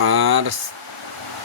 আর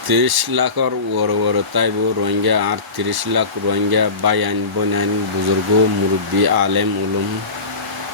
30 লাখর ওর তাইব রোহিঙ্গা আর 30 লাখ রোহিঙ্গা বাইন বনাইন বুজুর্গ মুরব্বী আলেম উলুম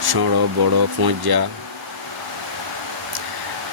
সড় বড় পঞ্জা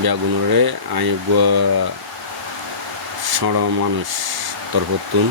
বেগুনরে আই সড় মানুষ তরফতুন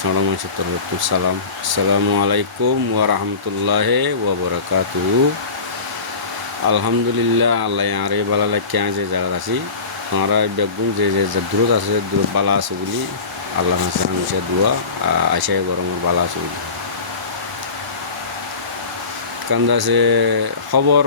সড় মানুষের তরফতুন সালাম আসসালামু আলাইকুম ওয়া রাহমাতুল্লাহি ওয়া বারাকাতুহু। আলহামদুলিল্লাহ আল্লাহ আরে বালা লাগে যে জায়গা আছি আমরা বেগুন যে দূরত আছে দূরত বালা আছে বলি আল্লাহ কাছে হামেশা দোয়া আশায় গরমের বালা আছে বলি কান্দা আছে খবর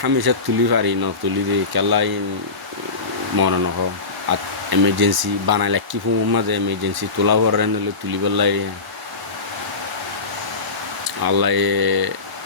হামেশা তুলি পারি ন তুলি দিয়ে কেলাই মনে নহ আর এমার্জেন্সি বানাইলে কি ফুম মাঝে এমার্জেন্সি তোলা ভরে নিলে তুলি পেলাই আল্লাহ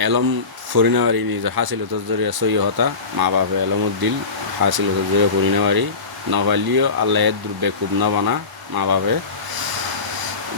এলম ফরিনাবারি নিজ হাসিলতার জরিয়া সই হতা মা বাপে এলমত দিল হাসিলতার জরিয়া ফরিনাবারি নভালিও আল্লাহ দূর বেকুব না বানা মা বাপে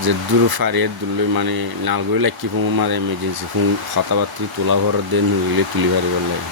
যে দূর ফারিয়ে দূরলৈ মানে নালগুড়ি লাকি ফুম মাঝে এমার্জেন্সি ফুম হতাবাত্রি তোলা ভরে দিয়ে নুইলে তুলি পারি বললাই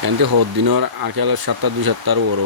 কিন্তু হর দিনের আকেল 7-2 সপ্তাহ ওর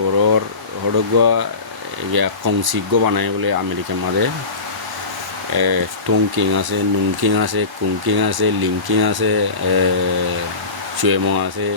হড়গুয়া ইয়া কংসিজ্ঞ বানায় বলে আমেরিকার মাঝে টংকিং আছে নুংকিং আছে কুংকিং আছে লিংকিং আছে চুয়েমো আছে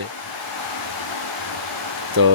তো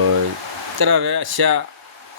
তারা আচ্ছা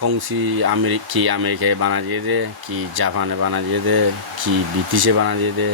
কংসি আমেরিকায় বানা দিয়ে দে কি জাপানে বানা দিয়ে দে কি ব্রিটিশে বানা দিয়ে দে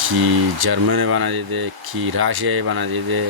কি জার্মানে বানা দিয়ে দে কি রাশিয়ায় বানা দিয়ে দে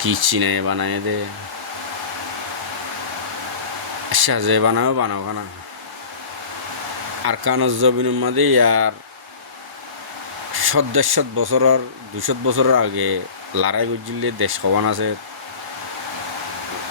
কি চীনে বানায় দে আচ্ছা যে বানাও খানা আর কানজ জবিনের মধ্যে ইয়ার 100 বছরের 200 বছরের আগে লড়াই করছিলে দেশ খবান আছে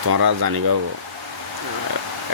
তোমরা জানিবাও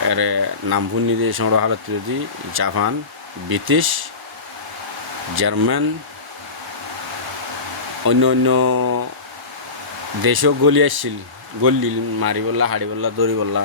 এরে নাম ভুনি দিয়ে সঙ্গে হালত যদি জাপান ব্রিটিশ জার্মান অন্য দেশও গলি আসছিল গল্লি মারি বললা হাড়ি বললা দড়ি বললা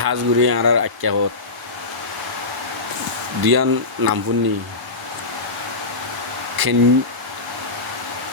হাঁস ঘুরি আর আখ্যা হত দিয়ান নামপুনি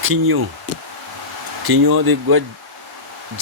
কিনিও দি গুয়া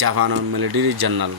জাপানের মিলিটারি জেনারেল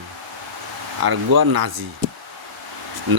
আর গুয়া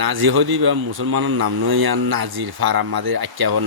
নাজি হদি বা মুসলমানের নাম নয় ইয়ান নাজির ফারা মাদের আখ্যা হত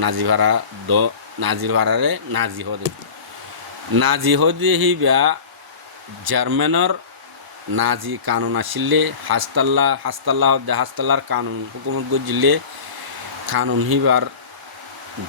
নাজির ফারারে নাজি হদি হি বা জার্মানের নাজি কানুন আসলে হাস্তাল্লার কানুন হুকুমত গজিলে কানুন হিবার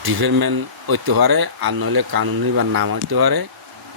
ডিপার্টমেন্ট হইতে পারে আর নইলে কানুন হিবার নাম হইতে পারে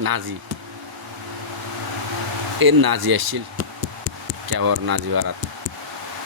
নাজি এর নাজি আসছিল কেবর নাজি বারাত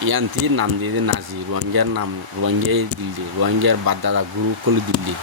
ইয়ান্তি নাম দিয়ে নাজি রোহিঙ্গার নাম রোহিঙ্গাই দিল্লি রোহিঙ্গার বাদদাদা গুরু কলি দিল্লি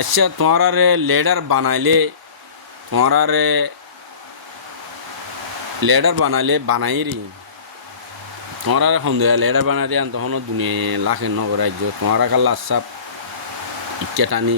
আচ্ছা তোমারা লেডার বানাইরি তোমারা সন্দেহ লেডার বানাই দিয়ে তখন দুনিয়া লাখের নগর রাজ্য তোমারা কাল্লা সাপ ইক্কা টানি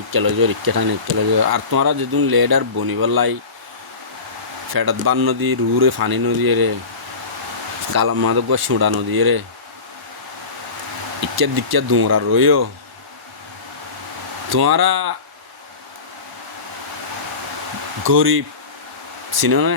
আর তোমরা যেদিন লেডার বনিবলাই ফেটাত বান নদী রুরে ফানি নদী রে কালাম মাদক সুড়া নদী রে ইক্কা দুমরা রইও তোমরা গরিব চিনো না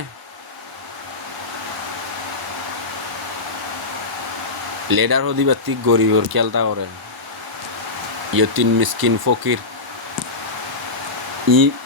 লেডার হদি বাতি গরিবর খেলতা করে ইয়তিন মিসকিন ফকির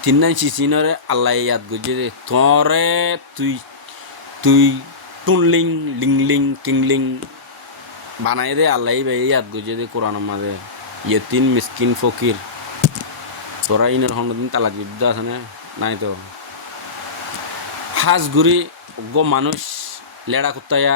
তিন চিচিনরে আল্লাহ ইয়াদ গজে দে তোরে তুই টুনলিং লিংলিং কিংলিং বানাই দে আল্লাহ ভাই ইয়াদ গজে দে কোরআন মাঝে ইয়তিন মিসকিন ফকির তোরা ইনের হন্দিন তালাক যুদ্ধ আছে না নাই তো হাঁস ঘুরি গো মানুষ লেড়া কুত্তায়া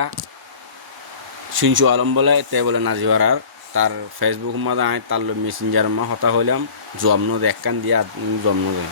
শুনছু আলম বলে তে বলে নাজিবার আর তার ফেসবুক মাদা আয় তার মেসেঞ্জার মা হতা হইলাম জমনো দে একখান দিয়া জমনো দে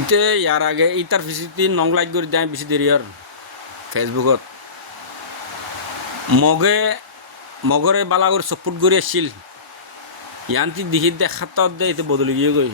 ইতে ইয়ার আগে ইতার ফিসিতি নং লাইক করে দেয় বেশি দেরি আর ফেসবুকত মগরে বালা করে সাপোর্ট করে আসছিল ইয়ান্তি দেখি দেখাত দে এতে বদলে গিয়ে গই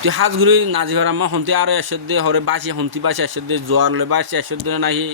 তুই হাঁস ঘুরি নাজিবার আম্মা হন্তি আরো এসে দে হরে বাসি হন্তি বাসি এসে দে জোয়ার লে বাসি এসে দে নাহি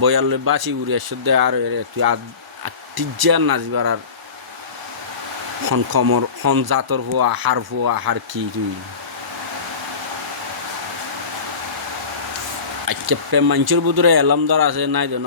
বয়ার লে বাসি ঘুরি এসে দে আর তুই টিজার নাজিবার আর হন কমর হন জাতর ফুয়া হার কি তুই আজকে মানুষের ভিতরে এলম দর আছে নাই দেন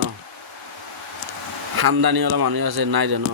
খানদানি ওলা মানুষ আছে নাই দেন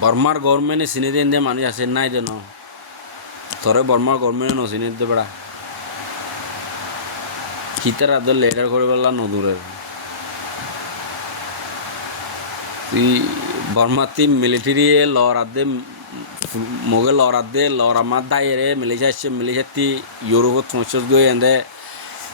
বর্মার গভর্নমেন্টে চিনে দেন দিয়ে মানুষ আছে নাই দেন তোরে বর্মার গভর্নমেন্টে নচিনে দে বেড়া কিতার আদর লেটার করে পেলা নদূরের তুই বর্মাতি মিলিটারি লড়াদে মোগে লড়াদে লড়ামার দায়েরে মিলিশাতি ইউরোপত পৌঁছত গই এন্দে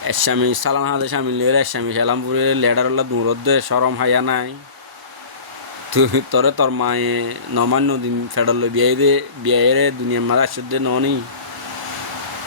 এসামি সালাম হাতে সামিল নিয়ে এসামি সালামপুরে লেডার হল্লা দূরত দে সরম হাইয়া নাই তুই তোরে তোর মায়ে নমান নদীন ফেডাল বিয়াইরে দুনিয়ার মাঝে আসত দে ননি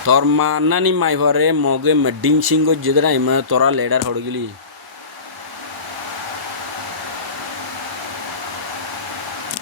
তোর মা নানি মাই ভরে মগে মেডিং সিংহ যেতে নাই তোরা লেডার হড় গেলি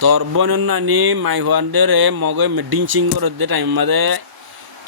তোর বোন নানি মাই ভান্ডে মগে মেডিং সিংহ দে টাইম মাঝে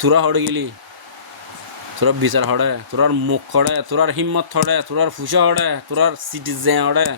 তোরা হড় গেলি তোরা বিচার হড়ে তোরার মুখ হড়ে তোরার হিম্মত হড়ে তোরার ফুসা হড়ে তোরার সিটিজেন হড়ে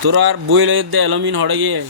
তোরার বই লই দে এলমিন হড়ে গিয়ে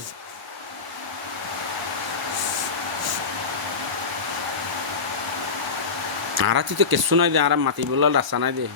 আরা তুই তো কেসু নাই দে আরা মাতি বললা রাস্তা নাই দে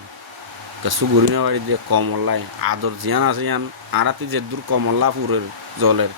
কেসু ঘুরি না বাড়ি দে কমল্লাই আদর জিয়ান আছে ইয়ান আরা তুই যে দূর কমল্লা পুরের জলের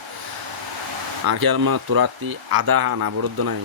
আর কি আলমা তোরা তুই আদা হানা বরদ্দ নাই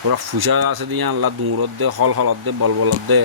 তোরা ফুসা আছে দিয়ে আল্লাহ দূরত দে হলত দে বলত দে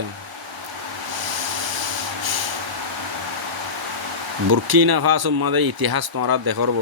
বুরকিনা ফাসো মাদে ইতিহাস তোমরা দেখরব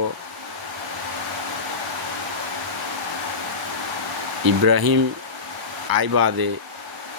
ইব্রাহিম আইবাদে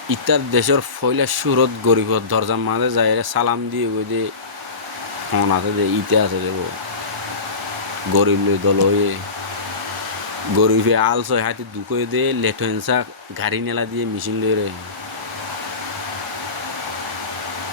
ইতার দেশের ফয়লা সুরত গরিবর দরজা মাঝে যায় সালাম দিয়ে গই দে হন আছে দে ইতে আছে দেব গরিব লই দল হয়ে গরিবে আলস হাতে দুকই দে লেটেন্সা গাড়ি নেলা দিয়ে মেশিন লই রে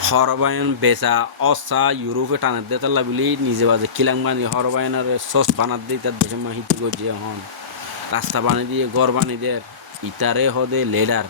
হরবায়ন বেচা অসা ইউরোপে টানার দে তাল্লা বলি নিজে বাজে কিলাং বানি হরবায়নের সস বানার দিয়ে তার দেশের মা হিটি গজিয়ে হন রাস্তা বানিয়ে দিয়ে ঘর বানিয়ে দে ইতারে হদে লেডার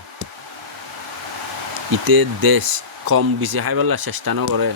ইতে দেশ কম বেশি হাইবাল্লা চেষ্টা ন করে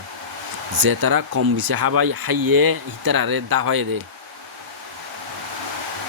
যে তারা কম বেশি হাবাই হাইয়ে হিতারে দা হয় দে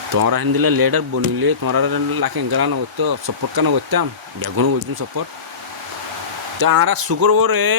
তোমরা হেন দিলে লেডার বনিলে তোমরা লাখে গেলানো করতো সাপোর্ট কেন করতাম বেগুনও করতাম সাপোর্ট তো আরা শুকুর রে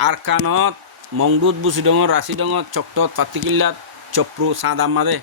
আর কানত মংদুত বুসি ডঙর রাশি ডঙর চকটত পাতিকিল্লাত চপ্রু সাদাম মাদে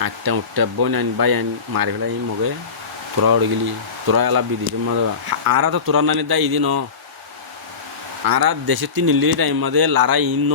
আটটা উঠটা বই আইন বাই আইন মারি ফেলাই মগে তোরা উড়ে গেলি তোরা এলা বিদিস আরা তো তোরা নানি দায় ইদি ন আরা দেশের তি নিলি টাইম মাদে লারা ইন ন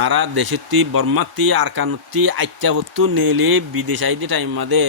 আরা দেশের তি বর্মাতি আর কানতি আইটা ভত্তু নেলি বিদেশ আইদি টাইম মাদে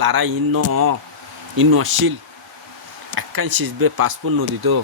লারা ইন ন ইন অশিল একখান সিজবে পাসপোর্ট নদী তো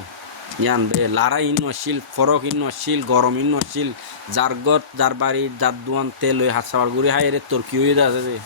ইয়ানবে লারা ইন অশিল ফরক ইন অশিল গরম ইন অশিল যার গত যার বাড়ি যার দোয়ান তেল ওই হাত সাবার ঘুরে হাই রে তোর কি হয়ে আছে রে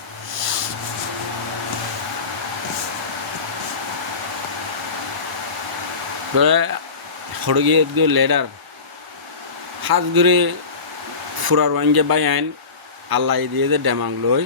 হড়গিয়ে লেডার হাত ঘুরে ফুরার ওয়াঙ্গে বাই আইন আল্লাহ দিয়ে দে ডেমাং লই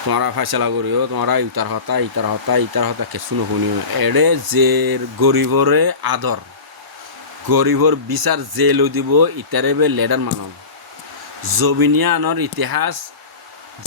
তোমরা ফয়সলা করিও তোমরা ইতার হতা কিছু নুশুনিও এড়ে যে গরিবরে আদর গরিবর বিচার জেল দিব ইতারে বে লেডার মানব জবিনিয়া আনর ইতিহাস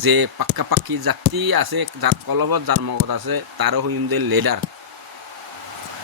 যে পাক্কা পাক্কি জাতি আছে যার কলবত যার মগত আছে তারও হইম দে লেডার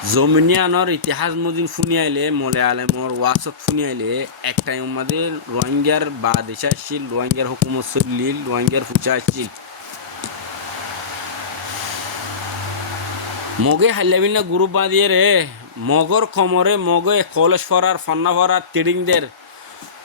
জমিনিয়ানর ইতিহাস মদিন শুনিয়াইলে মলয়ালমর ওয়াসত শুনিয়াইলে এক টাইম আমাদের রোহিঙ্গার বা দেশে আসছিল রোহিঙ্গার হুকুমত চলিল রোহিঙ্গার ফুচা আসছিল মগে হাইলাবিন না গ্রুপ বাঁধিয়ে রে মগর কমরে মগে কলেজ ফরার ফন্না ফরার তিডিংদের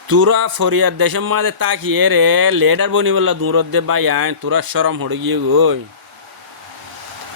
তোরা ফরিয়ার দেশের মাঝে তাকিয়ে রে লেডার বনি বললা দূরত দে বাই আইন তোরা সরম হড়ে গিয়ে গই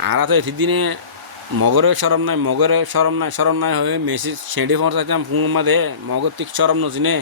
আর তো এটি দিনে মগরে সরম নাই হয়ে মেসি ছেঁড়ে ফসাইতাম ফুঁ মাদে মগর ঠিক সরম নচিনে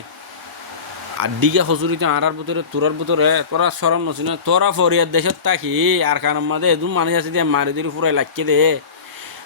আড্ডিকে হজুরিতে আড়ার ভিতরে তোরার ভিতরে তোরা সরম নচিনে তোরা ফরিয়ার দেশত তাকি আর কারণ মাদে এদু মানুষ আছে দিয়ে মারি দিলি ফুরাই লাগিয়ে দে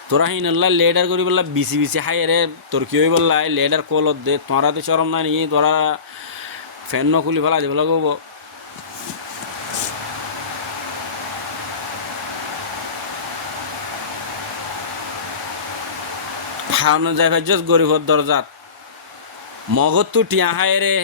তোরা হিন লেডার করি বললা বিসি হাই রে তোর কি হয়ে বললা লেডার কলত দে তোরা তো সরম নাই নি তোরা ফ্যান ন খুলি ফেলা দেবলা গব খাওয়ানো যায় ভাই জাস্ট গরিবর দরজাত মগত তো টিয়া হায় রে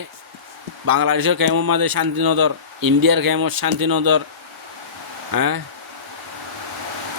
বাংলাদেশের কেমন মাঝে শান্তিনগর ইন্ডিয়ার কেমন শান্তিনগর হ্যাঁ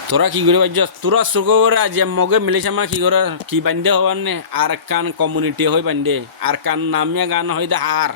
তোরা কি করে পাইছ তোরা চোখ করে আজ মগে মিলেছে মা কি করে কি বান্ধে হবার নে আর কান কমিউনিটি হয়ে বান্ধে আর কান নামিয়া গান হয়ে দে হার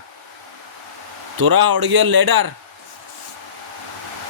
তোরা অড়গিয়ার লেডার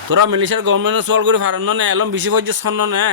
তোরা মিলিশার গভর্নমেন্ট সল করে ফারান না এলম বেশি পর্য সন্ন না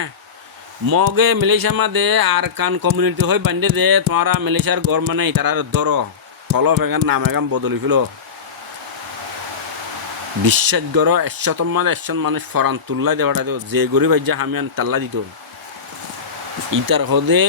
মগে মিলিশা মাদে আর কান কমিউনিটি হয়ে বান্ধে দে তোমরা মিলিশার গভর্নমেন্ট তারা ধরো ফলো ফেগান নাম এগাম বদলি ফেল বিশ্বাস করো 100 মানুষ ফরান তুল্লা দেওয়াটা দেব যে গরিব যা হামিয়ান তাল্লা দিত ইতার হদে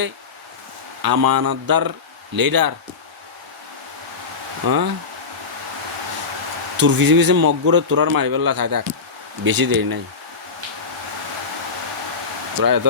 আমানতদার লিডার হ্যাঁ তোর পিছিয়ে পিছিয়ে মগ করে তোরার মারিবেলা থাক থাক বেশি দেরি নাই তোরা এত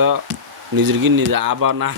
নিজের কি নিজে আবার না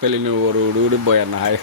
পেলে নেব উড়ে বয়া না হয়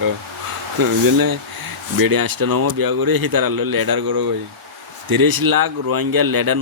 বুঝলে বেড়ে আসতে নব বিয়া করে হিতার লেডার করো 30 লাখ রোহিঙ্গা লেডার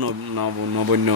নবন্য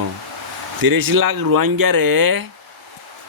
30 লাখ রোহিঙ্গা রে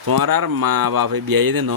তোমার আর মা বাপে বিয়ে দে ন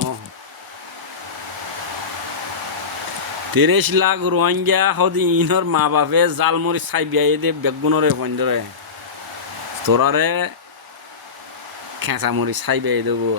30 লাখ রোহিঙ্গা হদি ইনর মা বাপে জালমরি ছাই বিয়ে দে বেগুনরে পঞ্জরে তোরারে খেঁচা মুড়ি ছাই বিয়ে দেবো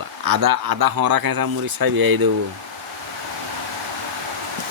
আদা হরা খেঁচা মুড়ি ছাই বিয়ে দেবো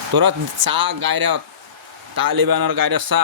তোরা চা গাইরে তালিবানের গাইরে চা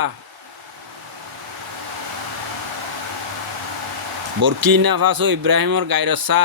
বুরকিনা ফাসো ইব্রাহিমর গাইরে চা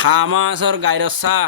হামাসর গাইরে চা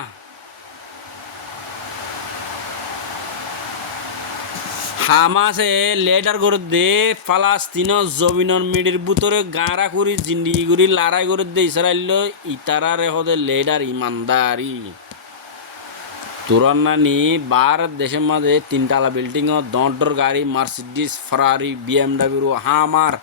হামাসে লেটার করে দে ফালাস্তিন জমিনের মিডির ভিতরে গাঁরা করি জিন্দিগি করি লড়াই করে দে ইসরায়েল ইতারারে হদে লেডার ইমানদারি তোরার নানি ভারত দেশের মাঝে 3 বিল্ডিং দর গাড়ি মার্সিডিস ফরারি BMW হামার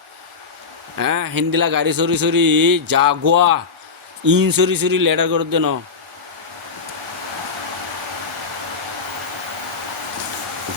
হ্যাঁ হিন্দিলা গাড়ি সরি সরি জাগুয়া ইন সরি সরি লেটার করে দেন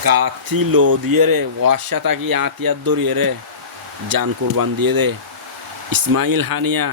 গাথি লো দিয়ে রে ওয়াশা তাকি আতিয়ার দরিয়ে রে জান কুরবান দিয়ে দে ইসমাইল হানিয়া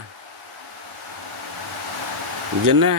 বুঝলেন না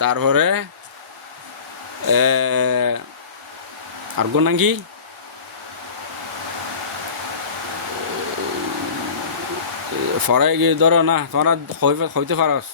তারপরে আর গো নাকি ফরাই গিয়ে ধরো না তোমরা হইতে পারস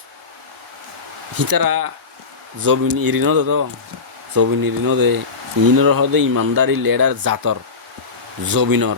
হিতারা জমিন ইরিন দে তো জমিন ইরিন দে ইনর হদে ইমানদারি লেডার জাতর জমিনর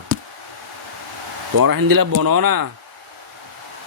তোমরা হিন্দিলা বনো না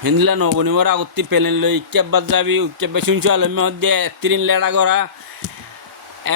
হিন্দিলা নবনিবার আগতি পেলেন লই ইক্যাব্বাদ যাবি উক্যাব্বা শুনছো আলমে হদে 3 লেডা করা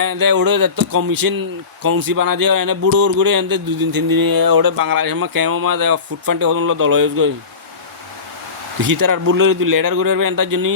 এনে ওড়ে তো কমিশন কৌশি বানা দিয়ে এনে বুড়োর ঘুরে এনে 2 দিন 3 দিন ওড়ে বাংলাদেশ মা কেমন মা ফুটফান্টে হদন দল হয়ে গই হিতার আর বললো তুই লেডার করে আসবে এটার জন্য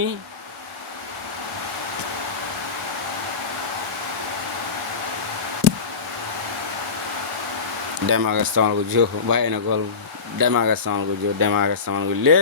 ড্যামাগ ইস্তেমাল করছো ভাই না কল ড্যামাগ ইস্তেমাল করছো ড্যামাগ ইস্তেমাল করলে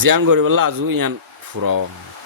জিয়ান করি বললা আজু ইয়ান ফুরাও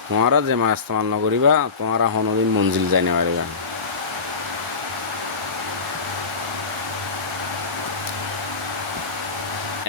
তোমারা ড্যামাগ ইস্তেমাল নকরিবা তোমারা হনদিন মঞ্জিল যাই না পারিবা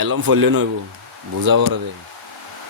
এলম ফললে নইব বুঝা করে দে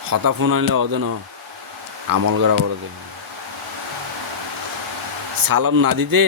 হতা ফোন আনলে হদে ন আমল করা করে দে সালাম না দিতে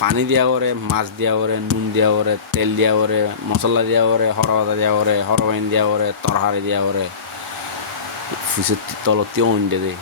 পানি দিয়া করে মাছ দিয়া করে নুন দিয়া করে তেল দিয়া করে মশলা দিয়া করে হরবাদা দিয়া করে হরবাইন দিয়া করে তরহারি দিয়া করে ফুসের তলতি অইন্ডে দে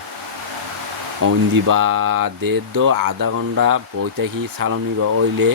অইন দিবা দে দো আধা ঘন্টা বই থাকি সালাম নিবা ওইলে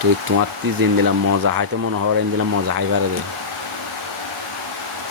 তুই তোমার যেন দিলাম মজা হাইতে মনে হয় এন দিলাম মজা হাই পারে দে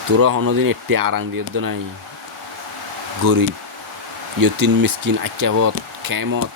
তোরা হনদিন একটি আরাম দিয়ে দো নাই গরিব ইয়তিন মিসকিন আক্যাবত খেমত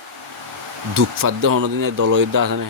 দুঃখ ফাদ্য হনদিনে দলইদ আছে না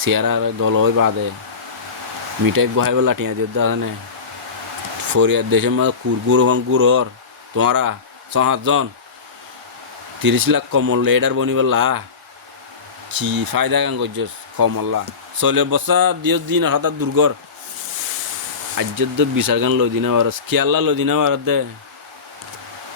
চেয়ারা দলই বাদে মিঠাই বহাই বলা টিয়া দিয়ে আছে না ফরিয়ার দেশের মধ্যে গুড় এবং গুড়র তোমারা 6-7 জন 30 লাখ কমল লেডার বনি বললা কি ফায়দা গান করছস কমল্লা 40 বছর দিন হঠাৎ দুর্গর আজ্যদ বিচার গান লই দিনা পারস কি আল্লাহ লই দিনা পারত দে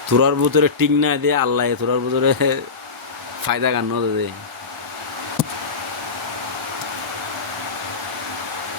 তোরার ভিতরে ঠিক না দে আল্লাহ তোরার ভিতরে ফায়দা গান দে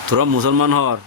তোরা মুসলমান হর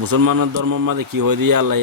মুসলমানের ধর্ম মাঝে কি হয়ে দিয়ে আল্লাহ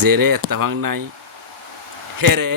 জেরে এত্তাফাং নাই হেরে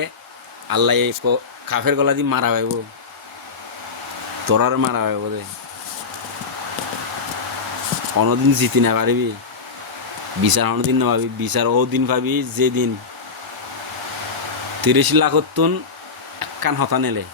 আল্লাহ কাফের গলা দিয়ে মারা হইব, তোরার মারা হইব দে, অনদিন জিতি না পারিবি, বিচার অনদিন না পাবি, বিচার ও দিন পাবি যেদিন 30 লাখ একখান হতা নেলে,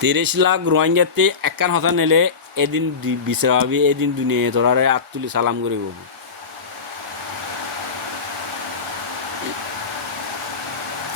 30 লাখ রোহিঙ্গাতে একখান হতা নেলে এদিন বিচার পাবি, এদিন দুনিয়া তোরারে হাত তুলি সালাম করিব।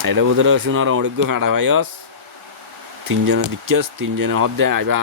এটা বোধহয় শোনার অনেক ফেঁড়া ভাইস, 3 জনে দিচ্ছস, 3 জনে হদ দেয় আইবা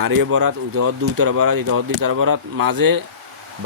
আর এ বরাত উইতে হদ দুইটার বরাত, ইতে হদ দুইটার বরাত, মাঝে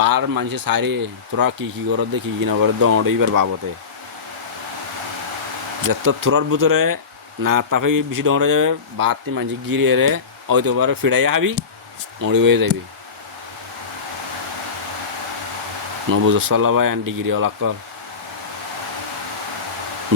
বার মানুষে সারে তোরা কি করত দে কি না করত এইবার বাবতে যত তোরার ভিতরে না তাপে বেশি ডরে যাবে, বাড়তি মানুষ গিরিয়ে রে হয়তো পারে ফিরাইয়া হাবি মরি হয়ে যাবি। নবুজসাল্লা ভাই আন্টি গিরি অলাক্কল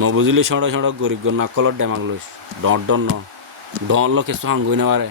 নবুজিলে ছড়া ছড়া গরিব নাকলর ডেমাক লইস ডন ডন লো কিছু হাঙ্গুই না পারে,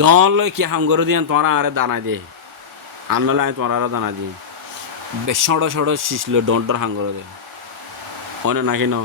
ডন লই কি হাঙ্গর দিয়ে তোরা আরে দানা দিয়ে আনলে আমি তোমার আরো দানা দিই, বেশ ছড়ো শিশল ডর হাঙ্গর দে অনে নাকি ন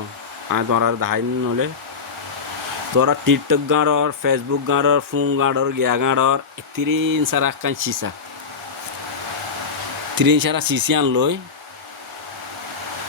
আমি তোমার আর দাহাই নলে তোরা টিকটক গাঁড়র, ফেসবুক গাঁড়র, ফোন গাঁড়র, গিয়া গাঁড়র 3 সারা কান সিসা 3 সারা সিসি আন লই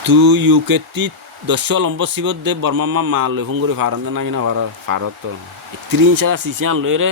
তুই ইউকে 10 লম্ব শিবত দে বর্মা মা লই ফোন করে ফারন নাকি না ফারত তো 3 সারা সিসি আন লই রে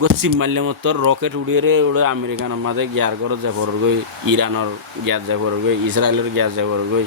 গচ্ছিম মারলে মতো রকেট উড়িয়ে রে উড়ে আমেরিকান মাঝে গ্যার ঘর যাবর গই, ইরানের গ্যাস যাবর গই, ইসরায়েলের গ্যাস যাবর গই,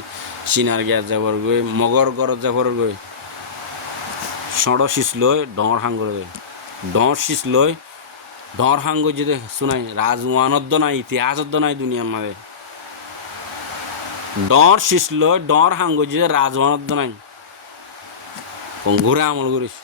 চীনার গ্যাস যাবর গই, মগর ঘরত যাবর গই, সড় শীষ লই ডর হাঙ্গর দে ডর শীষ লই ডর হাঙ্গ যদি শুনাই রাজওয়ানদ্দ নাই ইতিহাসদ্দ নাই দুনিয়ার মাঝে ডর শীষ লই ডর হাঙ্গ যদি রাজওয়ানদ্দ নাই ঘুরে আমল করিস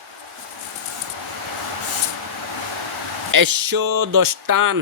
110 টান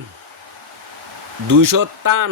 200 টান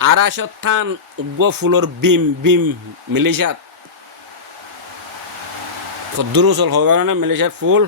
250 টান উগ্র ফুলর বিম মিলিশাত কদ্দুর চল হবে না মিলিশাত ফুল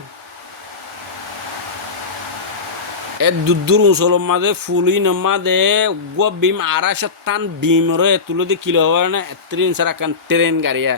এ দুদ্দুর উঁচলের মাঝে ফুলই মাঝে উগ্র বিম 250 টান বিম রে তুলে দিয়ে কিলো হবে না 3 সারা কান ট্রেন গাড়িয়া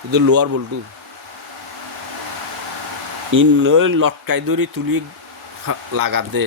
কিন্তু লোয়ার বলটু ইন লই লটকাই দড়ি তুলি লাগাত দে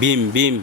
বিম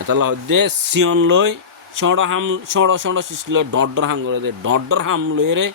এটা লহ দে সিয়ন লই ছড় শিশ লই ডর হাঙ্গরে দে ডর হাম লই রে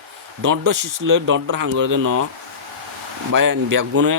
ডর শিশ লই ডর হাঙ্গরে দে ন বায়ান ব্যাগুনে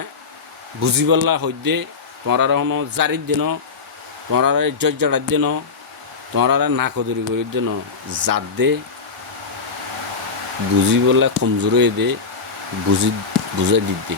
বুঝি পারলা হইদে তোমার হন জারির দিন তোমার জজ্জাড়ার দিন তোমার নাকদরি করে দিন জাত দে বুঝি বললা কমজোর হয়ে দে বুঝাই দিক দে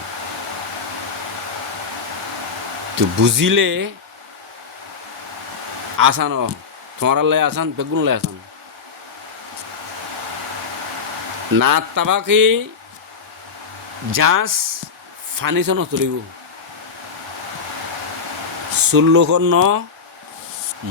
তো বুঝিলে আসান তোমার লাই আসান বেগুন লাই আসান না তাবাকি জাঁচ ফানি চন তুলিব 16 ন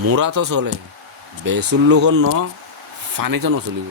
মোরা তো চলে বে 16 ন ফানি চন চলিব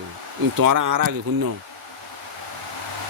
তোমার আর আগে শূন্য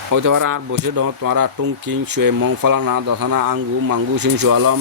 হয়তো পারে আর বসে ড তোমার টুংকিং শুয়ে মং ফলানা দশনা আঙ্গু মাঙ্গু সিং আলম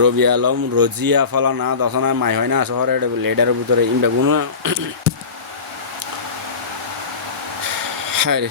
রবি আলম রজিয়া ফলানা দশনা মাই হয় না শহরের লেডারের ভিতরে ইন বেগুন হ্যাঁ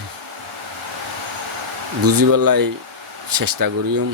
বুঝি পেলাই চেষ্টা করিম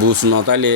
বুঝ নতাইলে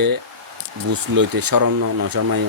বুঝ লইতে শরণ নশরমাই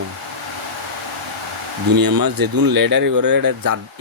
দুনিয়া মাছ যেদিন লেডারি করে এটা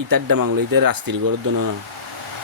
ইতার ডামাং লইতে রাস্তির করে দেন না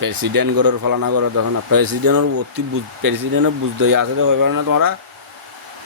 প্রেসিডেন্ট গরের ফলানা করে দেখো না প্রেসিডেন্টের অতি প্রেসিডেন্টের বুঝতে আছে হয়ে পারে না তোমরা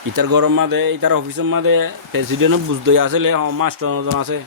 ইতার গরম মাদে ইতার অফিসের মাদে প্রেসিডেন্টের বুঝতে আসলে মাস্টার নজন আছে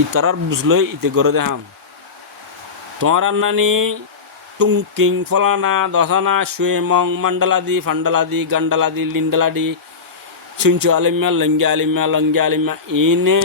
ইতার আর বুঝলই ইতে করে দেখাম তোমার নানি টুংকিং ফলানা দশানা শুয়ে মং মান্ডালাদি ফান্ডালাদি গান্ডালাদি লিন্ডালাদি শুনছো আলিমা লঙ্গি আলিমা ইনে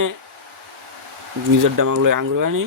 নিজের ডামাক লই আঙুল আনি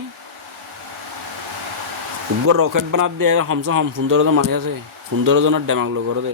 উপর রকেট বানাত দিয়ে হমসে হম 15 মানুষ আছে 15 জনের ডেমাক লো করে দে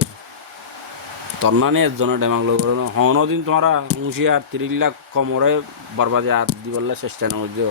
তন্নানি 1 জনের ডেমাক লো করে হন দিন তোমরা হুঁশিয়ার 30 লাখ কমরে বরবাদে আর দিবলে চেষ্টা না বুঝছো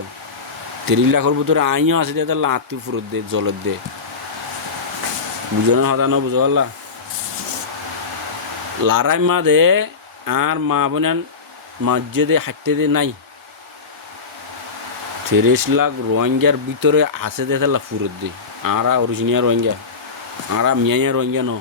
30 লাখের ভিতরে আইও আছে দিয়ে তাহলে আত্মি ফুরত দে জলত দে বুঝো না হতা না বুঝো পারলা লারাই মা দে আর মা বোনান মসজিদে হাঁটতে দে নাই 30 লাখ রোহিঙ্গার ভিতরে আছে দেখলা ফুরত দি আরা অরিজিনাল রোহিঙ্গা আরা মিয়াইয়া রোহিঙ্গা ন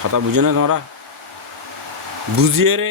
কথা বুঝো না তোমরা বুঝিয়ে রে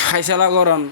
ফাইসালা করন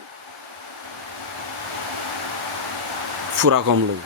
ফুরা কম লোক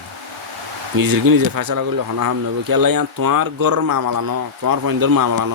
নিজেকে নিজে ফাইসালা করলে হনা হাম নেব কেলা ইয়ান তোমার ঘরের মামলা ন তোমার ফন্দর মামলা ন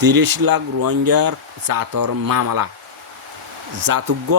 30 লাখ রোহিঙ্গার জাতর মামলা জাতুক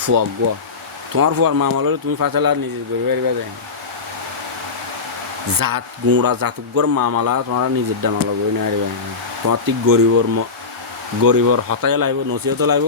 ফুয়াক তোমার ফুয়ার মামলা তুমি ফাইসালা নিজে করে পারিবা যায় জাত গুঁড়া জাতুকর মামলা তোমার নিজের ডামালা করে নিয়ে পারিবা তোমার ঠিক গরিবর হতাই লাগব নসিহত লাগব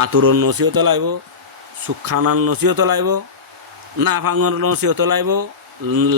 আতুরর নসিহত লাগব সুখানার নসিহত লাগব না ভাঙর নসিহত লাগব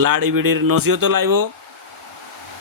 লাড়ি বিড়ির নসিহত লাগব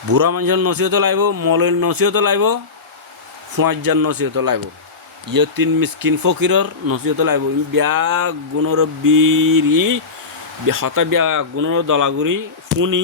বুড়া মানুষের নসিহত লাগব মলের নসিহত লাগব ফুঁয়ার নসিহত লাগব ইয়তিন মিসকিন ফকিরর নসিহত লাগব বিয়া গুণর বিড়ি হতা বিয়া গুণর দলাগুড়ি ফুনি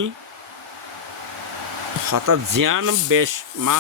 হঠাৎ জিয়ান বেশ মা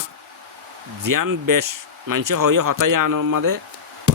জিয়ান বেশ মানুষ হয়ে হতাই আনার মাঝে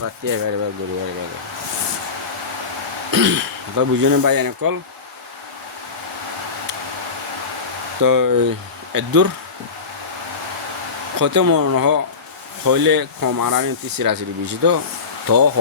রাত্রি এবার গরু এবার হঠাৎ বুঝি না ভাই এনেকল তো এদূর হয়তো মনে হইলে কম আনানি চিরাচিরি বেশি তো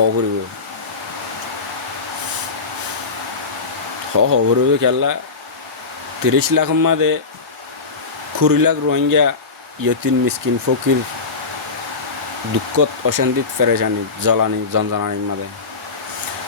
করিব করিব খেলা 30 লাখ মাঝে 20 লাখ রোহিঙ্গা ইয়তিন মিসকিন ফকির দুঃখত অশান্তিত ফেরেশানি জ্বালানি জনজানানির মাঝে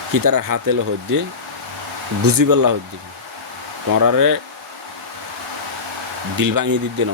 কিতার হাতে হদ্দি বুঝি পেলা হদ্দি তোমারে দিল ভাঙি দিতে ন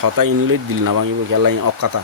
হতা ইনলে দিল না ভাঙিব খেলা অকাতা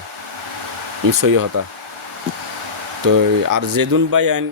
সই হতা তো আর যেদিন বাই আইন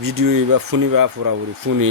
ভিডিও বা ফুনিবা ফুরাফুরি ফুনি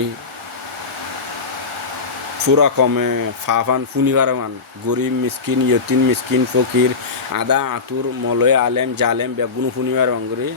ফুরা কমে ফাফান ফুনিবার মান গরিব মিসকিন ইয়তিন মিসকিন ফকির আদা আতুর মলয় আলেম জালেম বেগুন ফুনিবার করে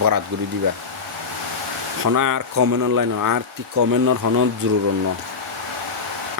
বরাত করে দিবা হনা আর কমেনর লাইন আর তি কমেনর হন জরুর ন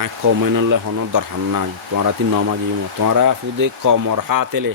আই কমেনর লাই হন দরকার নাই তোমরা তি নমাগিম তোমরা ফুদে কমর হাতেলে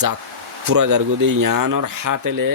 জাত ফুরা যার গদে ইয়ানর হাতেলে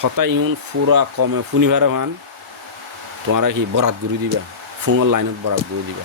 হতা ইউন ফুরা কমে ফুনিবার মান তোমরা কি বরাত করে দিবা ফুঙর লাইনত বরাত করে দিবা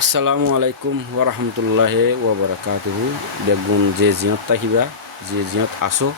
আসসালামু আলাইকুম ওয়া রাহমাতুল্লাহি ওয়া বারাকাতুহু বেগুন যে জিয়ত থাকিবা যে জিয়ত আসো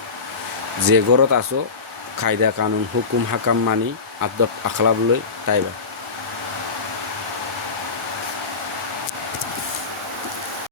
যে ঘরত আসো কায়দা কানুন হুকুম হাকাম মানি আদব আখলাক লৈ তাইবা